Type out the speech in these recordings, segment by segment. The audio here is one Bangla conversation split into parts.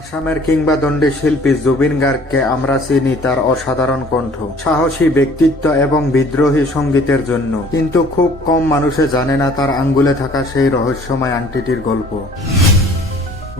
আসামের কিংবদন্তি শিল্পী জুবিন গার্গকে আমরা চিনি তার অসাধারণ কণ্ঠ, সাহসী ব্যক্তিত্ব এবং বিদ্রোহী সঙ্গীতের জন্য, কিন্তু খুব কম মানুষে জানে না তার আঙ্গুলে থাকা সেই রহস্যময় আংটিটির গল্প।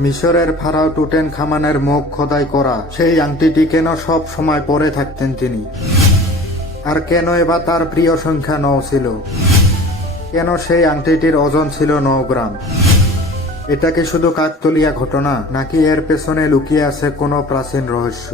মিশরের ফারাও টুটেনখামেনের মুখ খোদাই করা সেই আংটিটি কেন সব সময় পরে থাকতেন তিনি? আর কেন এবার তার প্রিয় সংখ্যা 9 ছিল? কেন সেই আংটিটির ওজন ছিল 9 গ্রাম? এটা কি শুধু কাকতলীয়া ঘটনা, নাকি এর পেছনে লুকিয়ে আছে কোনো প্রাচীন রহস্য?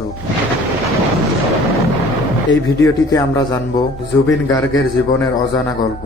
এই ভিডিওটিতে আমরা জানব জুবিন গার্গের জীবনের অজানা গল্প,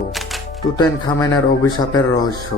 টুটেনখামেনের অভিশাপের রহস্য,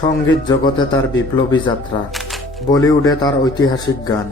সঙ্গীত জগতে তার বিপ্লবী যাত্রা, বলিউডে তার ঐতিহাসিক গান।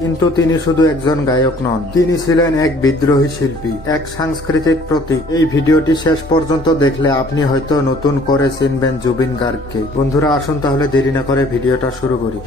কিন্তু তিনি শুধু একজন গায়ক নন, তিনি ছিলেন এক বিদ্রোহী শিল্পী, এক সাংস্কৃতিক প্রতীক। এই ভিডিওটি শেষ পর্যন্ত দেখলে আপনি হয়তো নতুন করে চিনবেন জুবিন গার্গকে। বন্ধুরা, আসুন তাহলে দেরি না করে ভিডিওটা শুরু করি।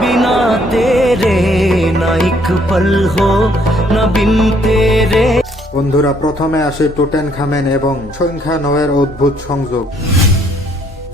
বিনা তেরে না এক পল হো না বিন তেরে। বন্ধুরা, প্রথমে আসে টুটেনখামেন এবং সংখ্যা 9 এর অদ্ভুত সংযোগ।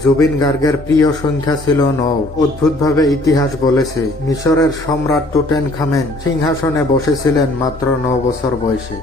জুবিন গার্গের প্রিয় সংখ্যা ছিল 9। অদ্ভুতভাবে ইতিহাস বলেছে মিশরের সম্রাট টুটেনখামেন সিংহাসনে বসেছিলেন মাত্র 9 বছর বয়সে।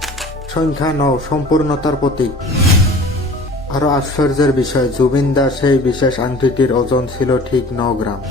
সংখ্যা 9 সম্পূর্ণতার প্রতীক। আরো আশ্চর্যের বিষয়, জুবিন দা সেই বিশেষ আংটিটির ওজন ছিল ঠিক 9 গ্রাম।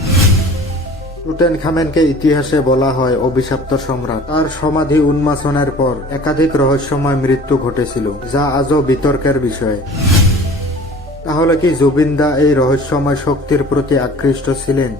টুটেনখামেনকে ইতিহাসে বলা হয় অভিশপ্ত সম্রাট। তার সমাধি উন্মোচনের পর একাধিক রহস্যময় মৃত্যু ঘটেছিল, যা আজও বিতর্কের বিষয়। তাহলে কি জুবিন দা এই রহস্যময় শক্তির প্রতি আকৃষ্ট ছিলেন?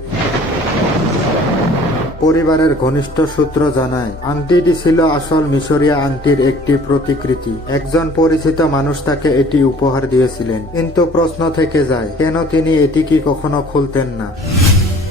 পরিবারের ঘনিষ্ঠ সূত্র জানায় আংটিটি ছিল আসল মিশরীয় আংটির একটি প্রতিকৃতি। একজন পরিচিত মানুষ তাকে এটি উপহার দিয়েছিলেন, কিন্তু প্রশ্ন থেকে যায় কেন তিনি এটি কি কখনো খুলতেন না।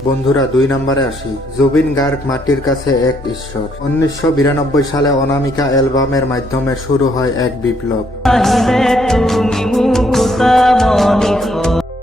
বন্ধুরা, 2 নম্বরে আসি। জুবিন গার্গ মাটির কাছে এক ঈশ্বর। 1992 সালে অনামিকা অ্যালবামের মাধ্যমে শুরু হয় এক বিপ্লব।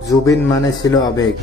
জুবিন মানে ছিল আবেগ,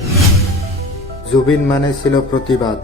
জুবিন মানে ছিল প্রতিবাদ,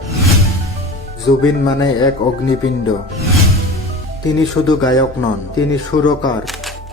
জুবিন মানে এক অগ্নিপিণ্ড। তিনি শুধু গায়ক নন, তিনি সুরকার,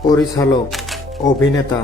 পরিচালক, অভিনেতা,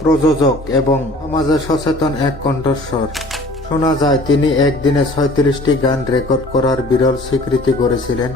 প্রযোজক এবং সমাজে সচেতন এক কণ্ঠস্বর। শোনা যায় তিনি একদিনে 36টি গান রেকর্ড করার বিরল স্বীকৃতি গড়েছিলেন।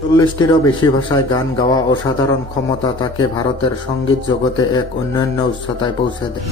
40টিরও বেশি ভাষায় গান গাওয়া অসাধারণ ক্ষমতা তাকে ভারতের সঙ্গীত জগতে এক অন্যান্য উচ্চতায় পৌঁছে দেয়।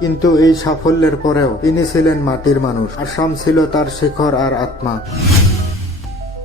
কিন্তু এই সাফল্যের পরেও তিনি ছিলেন মাটির মানুষ। আসাম ছিল তার শিখর আর আত্মা।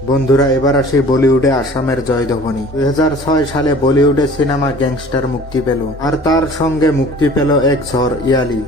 বন্ধুরা, এবার আসি বলিউডে আসামের জয়ধ্বনি। 2006 সালে বলিউডে সিনেমা গ্যাংস্টার মুক্তি পেল, আর তার সঙ্গে মুক্তি পেল এক ঝড়, ইয়ালি।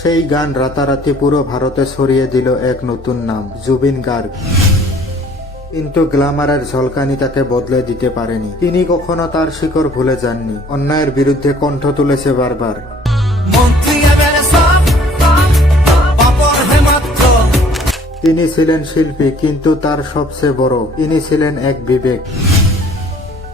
সেই গান রাতারাতি পুরো ভারতে ছড়িয়ে দিল এক নতুন নাম, জুবিন গার্গ। কিন্তু গ্ল্যামারের ঝলকানি তাকে বদলে দিতে পারেনি। তিনি কখনো তার শিকড় ভুলে যাননি, অন্যায়ের বিরুদ্ধে কণ্ঠ তুলেছে বারবার। তিনি ছিলেন শিল্পী, কিন্তু তার সবচেয়ে বড়, তিনি ছিলেন এক বিবেক।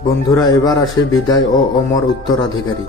বন্ধুরা, এবার আসে বিদায় ও অমর উত্তরাধিকারী।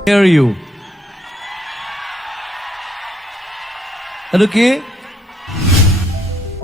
হ্যালো, কে?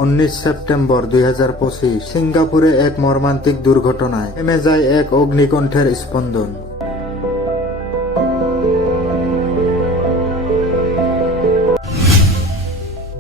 19 সেপ্টেম্বর 2025 সিঙ্গাপুরে এক মর্মান্তিক দুর্ঘটনায় থেমে যায় এক অগ্নিকণ্ঠের স্পন্দন।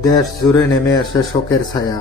দেশ জুড়ে নেমে আসে শোকের ছায়া।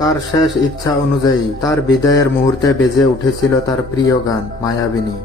তার শেষ ইচ্ছা অনুযায়ী তার বিদায়ের মুহূর্তে বেজে উঠেছিল তার প্রিয় গান, মায়াবিনী।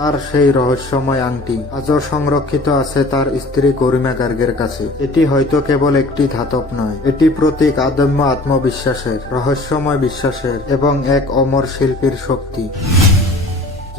তার সেই রহস্যময় আংটি আজও সংরক্ষিত আছে তার স্ত্রী গরিমা গার্গের কাছে। এটি হয়তো কেবল একটি ধাতব নয়, এটি প্রতীক আদম্য আত্মবিশ্বাসের, রহস্যময় বিশ্বাসের এবং এক অমর শিল্পীর শক্তি।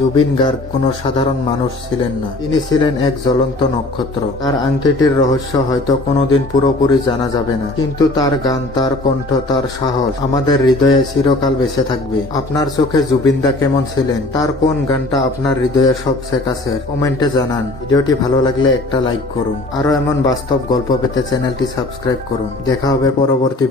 জুবিন গার্গ কোনো সাধারণ মানুষ ছিলেন না, তিনি ছিলেন এক জ্বলন্ত নক্ষত্র। তার আংটিটির রহস্য হয়তো কোনোদিন পুরোপুরি জানা যাবে না, কিন্তু তার গান, তার কণ্ঠ, তার সাহস আমাদের হৃদয়ে চিরকাল বেঁচে থাকবে। আপনার চোখে জুবিন দা কেমন ছিলেন? তার কোন গানটা আপনার হৃদয়ে সবচেয়ে কাছের? কমেন্টে জানান। ভিডিওটি ভালো লাগলে একটা লাইক করুন। আরো এমন বাস্তব গল্প পেতে চ্যানেলটি সাবস্ক্রাইব করুন। দেখা হবে পরবর্তী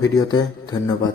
ভিডিওতে। ধন্যবাদ।